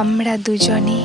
আমরা দুজনে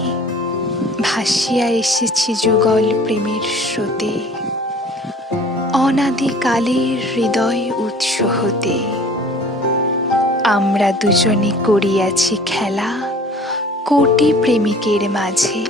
ভাসিয়া এসেছি যুগল প্রেমের স্রোতে, অনাদিকালের হৃদয় উৎস হতে। আমরা দুজনে করিয়াছি খেলা কোটি প্রেমিকের মাঝে,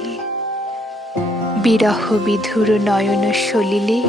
বিরহ বিধুর নয়ন সলিলে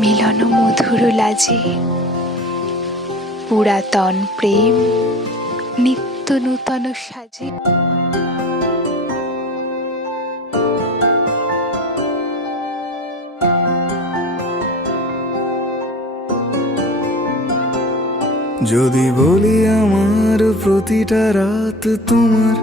মিলন মধুর লাজে। পুরাতন প্রেম নিত্য নূতন সাজে। যদি বলি আমার প্রতিটা রাত তোমার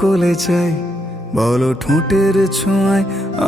কোলে চাই, বলো ঠোঁটের ছোঁয়ায়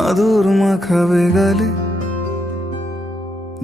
আদর মাখাবে গালে।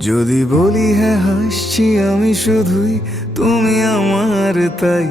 যদি বলি হ্যাঁ হাসছি আমি শুধুই, তুমি আমার তাই,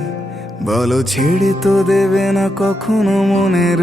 বলো ছেড়ে তো দেবে না কখনো মনের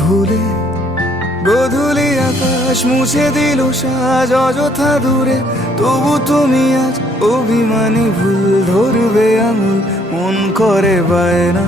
ভুলে। গোধূলি আকাশ মুছে দিল সাজ অযথা দূরে, তবু তুমি আজ অভিমানী ভুল ধরবে আঙুল, মন করে বায়না।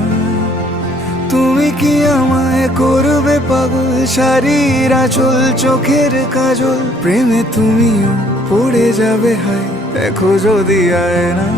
তুমি কি আমায় করবে পাগল, শাড়ির আঁচল চোখের কাজল, প্রেমে তুমিও পড়ে যাবে হায় দেখো যদি আয়না।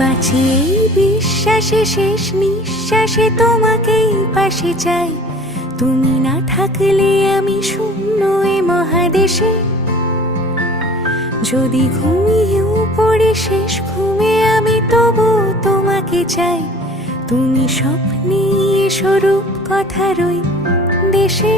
বাঁচি এই বিশ্বাসে শেষ নিঃশ্বাসে তোমাকেই পাশে চাই, তুমি না থাকলে আমি শূন্য এ মহাদেশে। যদি ঘুমিয়েও পড়ে শেষ ঘুমে আমি তবু তোমাকে চাই, তুমি স্বপ্নে স্বরূপ কথারই দেশে।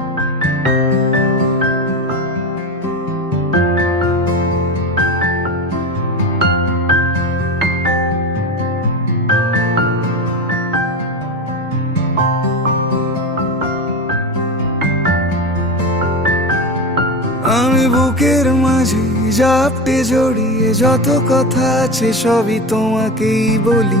আমি বুকের মাঝে জাপটে জড়িয়ে যত কথা আছে সবই তোমাকেই বলি।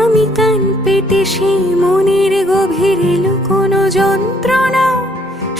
আমি কান পেতে সেই মনের গভীরে লুকোনো যন্ত্রণা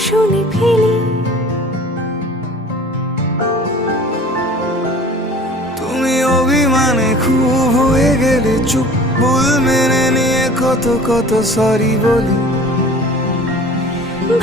শুনে ফেলি। তুমি অভিমানে খুব হয়ে গেলে চুপ, ভুল মেনে নিয়ে কত কত সরি বলি।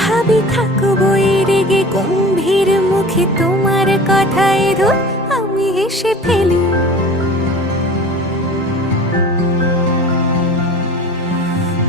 ভাবি থাকবো রেগে গম্ভীর মুখে তোমার কথায় ধর আমি এসে ফেলি।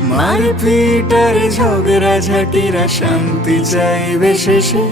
মারপিট আর ঝগড়া ঝাঁটিরা শান্তি চাইবে শেষে,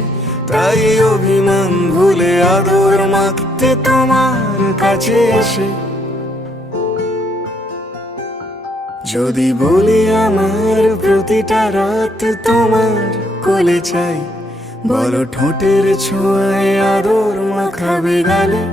তাই অভিমান ভুলে আদর মাখতে তোমার কাছে এসে। যদি বলি আমার প্রতিটা রাত তোমার কোলে চাই, বলো ঠোঁটের ছোঁয়ায় আদর মাখাবে গালে।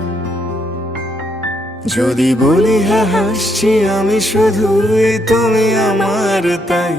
যদি বলি হ্যাঁ হাসছি আমি শুধুই, তুমি আমার তাই,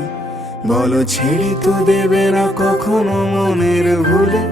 বলো ছেড়ে তো দেবে না কখনো মনের ভুলে।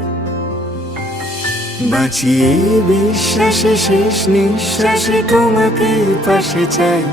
বাঁচি এই বিশ্বাসে শেষ নিঃশ্বাসে তোমাকেই পাশে চাই,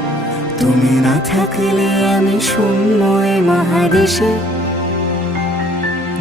তুমি না থাকলে আমি শূন্য এ মহাদেশে।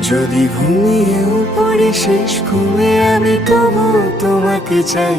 যদি ঘুমিয়েও পড়ে শেষ ঘুমে আমি তবু তোমাকে চাই,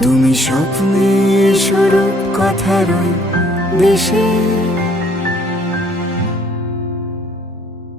তুমি স্বপ্নে স্বরূপ কথারই দেশে।